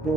तो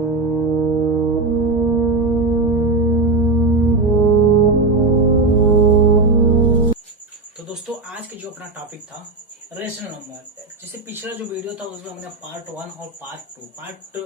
दोस्तों आज के जो अपना टॉपिक था रेशनल नंबर, जैसे पिछला जो वीडियो था उसमें हमने पार्ट 1 और पार्ट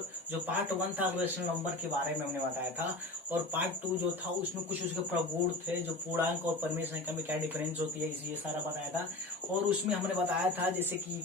1 था रेशनल नंबर के बारे में हमने बताया था, और पार्ट 2 जो था उसमें कुछ उसके प्रगुण थे, जो पूर्णांक और परिमेय संख्या में क्या डिफरेंस होती है, इसलिए सारा बताया था। और उसमें हमने बताया था जैसे कि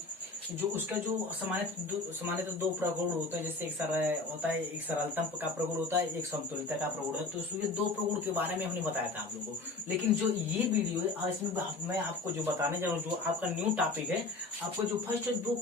जो उसका जो सामान्यतः दो प्रगुण होते हैं, जैसे एक सरल होता है, एक सरलता का प्रगुण होता है, एक समतुल्यता का प्रगुण है। तो ये दो प्रगुण के बारे में हमने बताया था आप लोगों को। लेकिन जो ये वीडियो है इसमें मैं आपको जो बताने जा रहा हूँ, जो आपका न्यू टॉपिक है, आपको जो फर्स्ट जो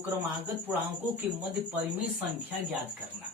क्रमागत पूर्णांकों के मध्य परिमेय संख्या ज्ञात करना,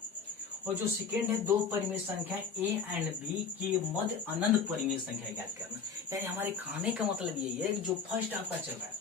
और जो सेकेंड है दो परिमेय संख्या ए एंड बी के मध्य अनंत परिमेय संख्या ज्ञात करना। यानी हमारे खाने का मतलब यही है कि जो फर्स्ट आपका चल रहा है,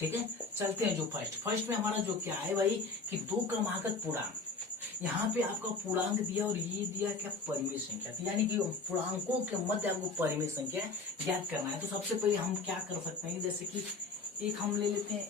ठीक है, चलते हैं जो फर्स्ट में हमारा जो क्या है भाई कि दो क्रमागत पूर्णांक, यहाँ पे आपका पूर्णांक दिया और ये दिया क्या परिमेय संख्या, यानी कि पूर्णांकों के मध्य आपको परिमेय संख्या ज्ञात करना है। तो सबसे पहले हम क्या कर सकते हैं, जैसे कि एक हम ले लेते हैं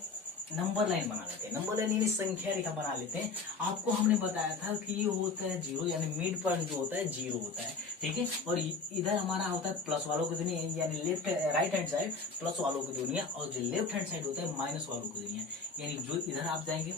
नंबर लाइन बना लेते हैं, नंबर लाइन यानी संख्या रेखा बना लेते हैं। आपको हमने बताया था कि ये होता है जीरो, यानी मिड पॉइंट जो होता है जीरो होता है, ठीक है। और इधर हमारा होता है प्लस वालों की दुनिया, यानी राइट हैंड साइड प्लस वालों की दुनिया, और जो लेफ्ट हैंड साइड होता है माइनस वालों की दुनिया। यानी जो इधर आप जाएंगे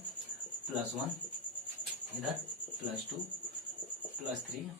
+1, इधर +2, +3,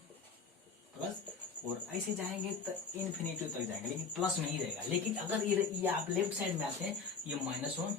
+4, ऐसे जाएंगे तो इन्फिनिटी तक जाएंगे, लेकिन प्लस में ही रहेगा। लेकिन अगर ये आप लेफ्ट साइड में आते हैं, ये -1,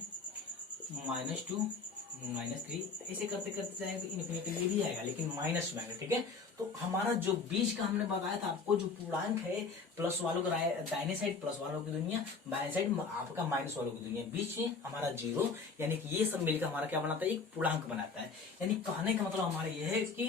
-2, -3, ऐसे करते करते जाएंगे तो इन्फिनिटी में भी आएगा, लेकिन माइनस में आएगा, ठीक है। तो हमारा जो बीच का हमने बताया था आपको, जो पूर्णांक है प्लस वालों का दाहिने साइड प्लस वालों की दुनिया, बाएं साइड आपका माइनस वालों की दुनिया, बीच में हमारा जीरो, यानी कि ये सब मिलकर हमारा क्या बनाता है, एक पूर्णांक बनाता है। यानी कहने का मतलब हमारा यह है कि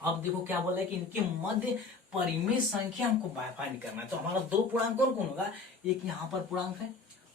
अब देखो क्या बोल रहा है कि इनके मध्य परिमेय संख्या हमको फाइंड करना है। तो हमारा दो पूर्णांक कौन कौन होगा, एक यहाँ पर पूर्णांक है,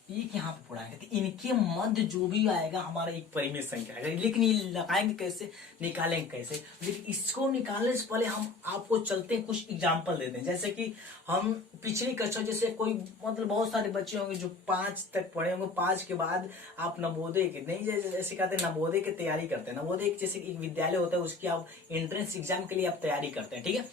एक यहाँ पे पूर्णांक है, तो इनके मध्य जो भी आएगा हमारा एक परिमेय संख्या आएगा। लेकिन ये लगाएंगे कैसे, निकालेंगे कैसे, लेकिन इसको निकालने से पहले हम आपको चलते हैं कुछ एग्जाम्पल देते हैं। जैसे कि हम पिछली कक्षा, जैसे कोई मतलब बहुत सारे बच्चे होंगे जो 5 तक पढ़े होंगे, 5 के बाद आप नवोदय के नहीं, जैसे कहते हैं नवोदय की तैयारी करते हैं, नवोदय जैसे एक विद्यालय होता है उसकी आप एंट्रेंस एग्जाम के लिए आप तैयारी करते हैं, ठीक है।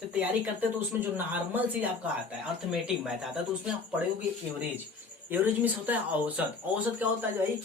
तो तैयारी करते हैं तो उसमें जो नॉर्मल चीज आपका आता है अर्थमेटिक मैथ आता है, तो उसमें आप पढ़ोगे एवरेज। एवरेज मीन्स होता है औसत। औसत क्या होता है भाई,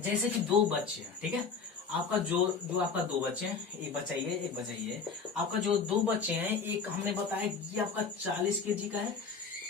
जैसे कि दो बच्चे हैं, ठीक है, आपका जो आपका दो बच्चे हैं, एक बच्चा ये एक बच्चा ये, आपका जो दो बच्चे हैं, एक हमने बताया ये आपका 40 kg का है,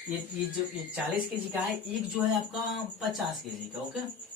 ये जो 40 kg का है, एक जो है आपका 50 kg का, ओके।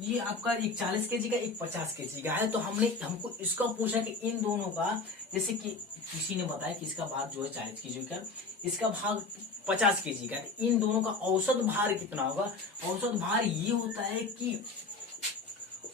ये आपका एक 40 kg का, एक 50 kg का है। तो हमको इसका पूछा कि इन दोनों का, जैसे कि किसी ने बताया कि इसका भाग जो है 40 kg का, इसका भाग 50 kg का, इन दोनों का औसत भार कितना होगा। औसत भार ये होता है कि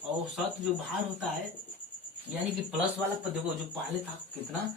औसत जो भार होता है, यानी कि प्लस वाला पर देखो, जो पहले था कितना,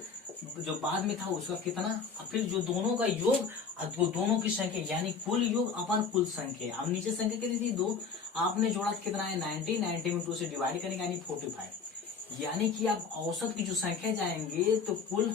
जो बाद में था उसका कितना, और फिर जो दोनों का योग और दोनों की संख्या, यानी कुल योग अपन कुल संख्या। अब नीचे संख्या कितनी थी, 2, आपने जोड़ा कितना है 90, 90 में 2 से डिवाइड करेंगे यानी 45। यानी कि आप औसत की जो संख्या जाएंगे तो कुल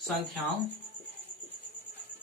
संख्याओं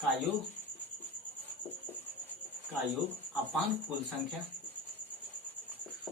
का योग अपन कुल संख्या,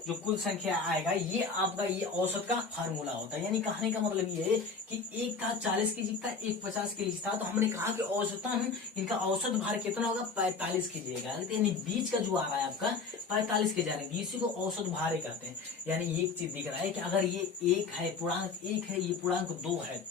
जो कुल संख्या आएगा ये आपका ये औसत का फार्मूला होता है। यानी कहने का मतलब ये है कि एक था 40 kg था, एक 50 kg था, तो हमने कहा कि औसतन इनका औसत भार कितना होगा 45 kg का, यानी बीच का जो आ रहा है आपका 45 kg, यानी इसी को औसत भार कहते हैं। यानी एक चीज दिख रहा है कि अगर ये एक है पूर्णांक, एक है ये पूर्णांक 2 है,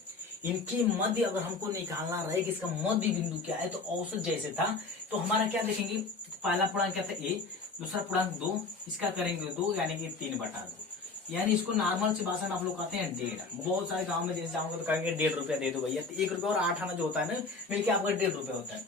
इनके मध्य अगर हमको निकालना रहे कि इसका मध्य बिंदु क्या है, तो औसत जैसे था तो हमारा क्या देखेंगे, पहला पूर्णांक क्या था a, दूसरा पूर्णांक 2, इसका करेंगे 2, यानी कि 3/2। यानी इसको नॉर्मल से भाषा में आप लोग कहते हैं 1.5। बहुत सारे गांव में जैसे जाऊंगे तो कहेंगे 1.5 रुपया दे दो भैया, तो 1 रुपया और 8 आना जो होता है ना मिलके आपका 1.5 रुपया होता है।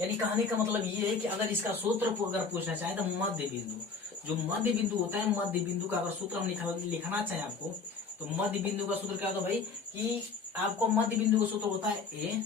यानी कहने का मतलब ये है कि अगर इसका सूत्र अगर पूछना चाहे तो मध्य बिंदु, जो मध्य बिंदु होता है, मध्य बिंदु का अगर सूत्र हम लिखना चाहे आपको, तो मध्य बिंदु का सूत्र क्या होता है भाई कि आपको मध्य बिंदु का सूत्र होता है a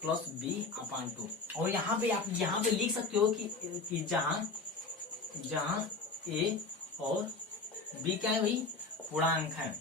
+ b/2। और यहाँ पे आप यहाँ पे लिख सकते हो कि जहां a और b क्या है भाई, पूर्णांक है,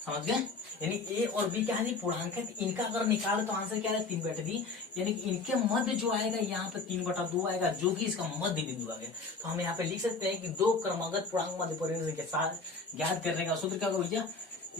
समझ गए। यानी ए और बी क्या है पूर्णांक है, इनका अगर निकाले तो आंसर क्या है 3/2, यानी कि इनके मध्य जो आएगा यहाँ पे 3/2 आएगा, जो कि इसका मध्य बिंदु आ गया। तो हम यहाँ पे लिख सकते हैं कि दो क्रमागत पूर्णांक मध्य परिमेय के साथ ज्ञात करने का सूत्र क्या होगा भैया,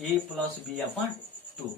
a+b/2।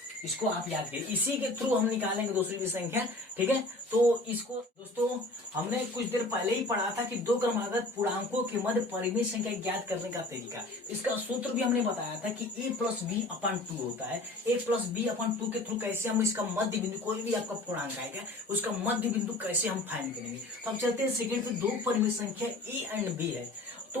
इसको आप याद करिए, इसी के थ्रू हम निकालेंगे दूसरी भी संख्या, ठीक है। तो इसको दोस्तों हमने कुछ देर पहले ही पढ़ा था कि दो क्रमागत पूर्णांकों के मध्य परिमेय संख्या ज्ञात करने का तरीका। इसका सूत्र भी हमने बताया था कि a+b/2 होता है। a+b/2 के थ्रू कैसे हम इसका मध्य बिंदु, कोई भी आपका पूर्णांक आएगा उसका मध्य बिंदु कैसे हम फाइंड करेंगे। तो हम चलते हैं सेकेंड पे, दो परिमेय संख्या a एंड b है, तो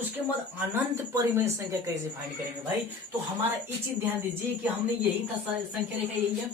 उसके बाद अनंत परिमेय संख्या कैसे फाइंड करेंगे भाई। तो हमारा एक चीज ध्यान दीजिए कि हमने यही था संख्या रेखा यही है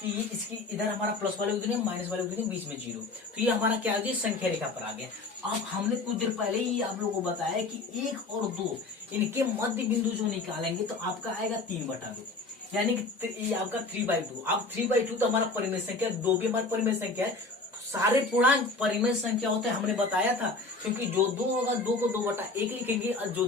कि इसकी इधर हमारा प्लस वाले उतने माइनस वाले उतने बीच में 0, तो ये हमारा क्या आ गया संख्या रेखा पर आ गया। अब हमने कुछ देर पहले ही आप लोगों को बताया कि 1 और 2 इनके मध्य बिंदु जो निकालेंगे तो आपका आएगा 3/2, यानी कि ये आपका 3/2। अब 3/2 तो हमारा परिमेय संख्या, 2 भी हमारा परिमेय संख्या है। सारे पूर्णांक परिमेय संख्या होते हैं, हमने बताया था, क्योंकि जो 2 होगा 2 को 2/1 लिखेंगे और जो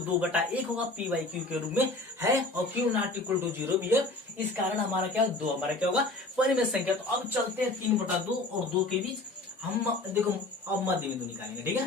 2/1 होगा p/q के रूप में है और q ≠ 0 भी है, इस कारण हमारा क्या 2 हमारा क्या होगा परिमेय संख्या। तो अब चलते हैं 3/2 और 2 के बीच हम देखो अब मध्य बिंदु निकालेंगे, ठीक है।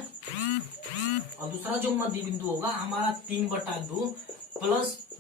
और दूसरा जो मध्य बिंदु होगा हमारा 3/2 +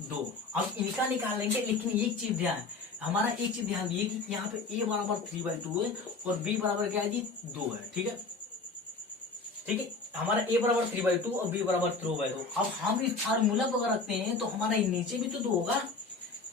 2, अब इनका निकालेंगे। लेकिन एक चीज ध्यान, हमारा एक चीज ध्यान दिए कि यहाँ पे a = 3/2 है और b बराबर क्या है जी 2 है, ठीक है। ठीक है, हमारा a = 3/2 और b = 3/2। अब हम इस फार्मूला को अगर रखते हैं तो हमारा नीचे भी तो 2 होगा,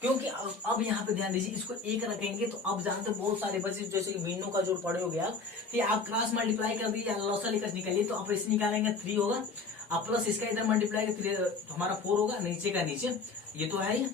क्योंकि अब यहाँ पे ध्यान दीजिए, इसको 1 रखेंगे तो अब जानते बहुत सारे बच्चे जैसे कि मीनों का जोड़ पढ़े हो गया कि आप क्रॉस मल्टीप्लाई कर दीजिए, लॉसा लेकर निकालिए तो आप ऐसे निकालेंगे 3 होगा, अब प्लस इसका इधर मल्टीप्लाई तो हमारा 4 होगा, नीचे का नीचे ये तो है ही।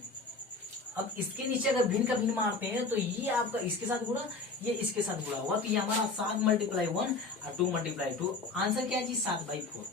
अब इसके नीचे अगर भिन्न का भिन्न मारते हैं तो ये आपका इसके साथ गुणा, ये इसके साथ गुणा होगा, तो ये हमारा 7 × 1 और 2 × 2, आंसर क्या है जी 7/4।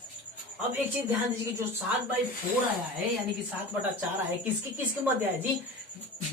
अब एक चीज ध्यान दीजिए, जो 7/4 आया है यानी कि 7/4 आया है, किसके किसके मध्य आया जी,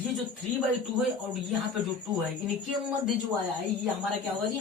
ये जो 3/2 है और यहाँ पे जो 2 है इनके मध्य जो आया है ये हमारा क्या होगा जी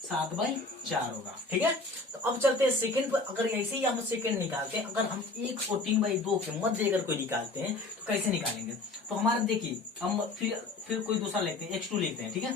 7/4 होगा, ठीक है। तो अब चलते हैं सेकंड पर। अगर ऐसे ही हम सेकंड निकालते हैं, अगर हम 1 और 3/2 के मध्य अगर कोई निकालते हैं तो कैसे निकालेंगे। तो हमारा देखिए हम फिर कोई दूसरा लेते हैं, x2 लेते हैं, ठीक है।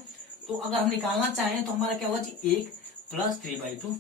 तो अगर हम निकालना चाहें तो हमारा क्या होगा जी 1 + 3/2।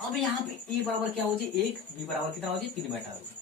अब यहाँ पे e बराबर क्या होगा जी 1, b बराबर कितना होगा जी 3/2,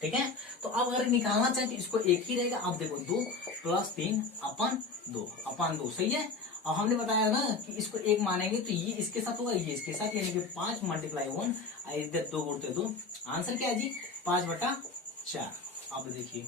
ठीक है। तो अब अगर निकालना चाहे तो इसको एक ही रहेगा। अब देखो 2 + 3/2 सही है। अब हमने बताया ना कि इसको 1 मानेंगे तो ये इसके साथ होगा, ये इसके साथ, यानी कि 5 × 1 इधर 2 × 2, आंसर क्या है जी 5/4। अब देखिए,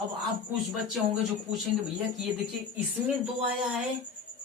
अब आप कुछ बच्चे होंगे जो पूछेंगे भैया कि ये देखिए इसमें 2 आया है,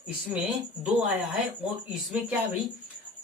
इसमें 2 आया है और इसमें क्या है भाई,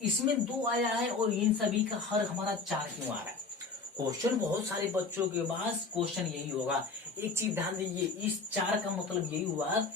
इसमें 2 आया है और इन सभी का हर हमारा 4 क्यों आ रहा है। क्वेश्चन बहुत सारे बच्चों के पास क्वेश्चन यही होगा। एक चीज ध्यान दीजिए, इस 4 का मतलब यही हुआ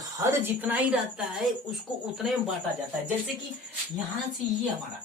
हर जितना ही रहता है उसको उतने में बांटा जाता है। जैसे कि यहां से ये हमारा,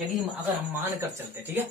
यदि अगर हम मान कर चलते हैं, ठीक है,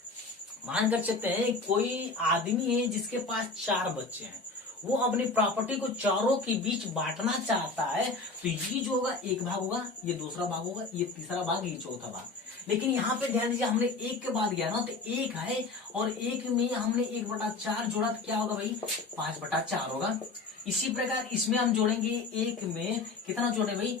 मान कर चलते हैं कोई आदमी है जिसके पास 4 बच्चे हैं, वो अपनी प्रॉपर्टी को चारों के बीच बांटना चाहता है, तो ये जो होगा एक भाग होगा, ये दूसरा भाग होगा, ये तीसरा भाग, ये चौथा भाग। लेकिन यहाँ पे ध्यान दीजिए, हमने 1 के बाद गया ना तो 1 है और 1 में हमने 1/4 जोड़ा तो क्या होगा भाई 5/4 होगा। इसी प्रकार इसमें हम जोड़ेंगे 1 में कितना जोड़े भाई,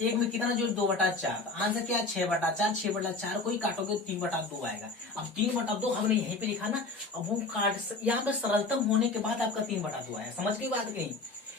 1 में कितना जोड़े 2/4, आंसर क्या है 6/4। 6/4 को ही काटोगे 3/2 आएगा। अब 3/2 हमने यहीं पे लिखा ना, अब वो काट यहाँ पे सरलतम होने के बाद आपका 3/2 आया, समझ गई बात कहीं।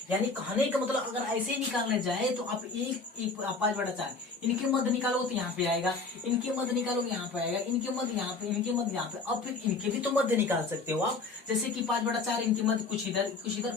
यानी कहने का मतलब अगर ऐसे ही निकालने जाए तो आप 5/4 इनके मध्य निकालोगे तो यहाँ पे आएगा, इनके मध्य निकालोगे यहाँ पे आएगा, इनके मध्य यहाँ पे, इनके मध्य यहाँ पे। अब फिर इनके भी तो मध्य निकाल सकते हो आप, जैसे कि 5/4 इनके मध्य कुछ इधर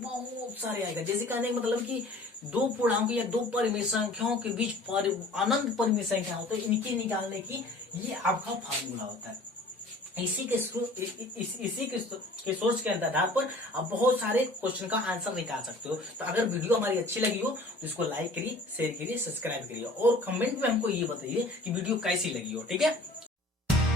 बहुत सारे आएगा। जैसे कहने का मतलब कि 2 पूर्णांक या 2 परिमेय संख्याओं के बीच अनंत परिमेय संख्या होता है, इनके निकालने की ये आपका फार्मूला होता है। इसी के सोर्स के आधार पर आप बहुत सारे क्वेश्चन का आंसर निकाल सकते हो। तो अगर वीडियो हमारी अच्छी लगी हो तो इसको लाइक करिए, शेयर करिए, सब्सक्राइब करिए और कमेंट में हमको ये बताइए कि वीडियो कैसी लगी हो, ठीक है।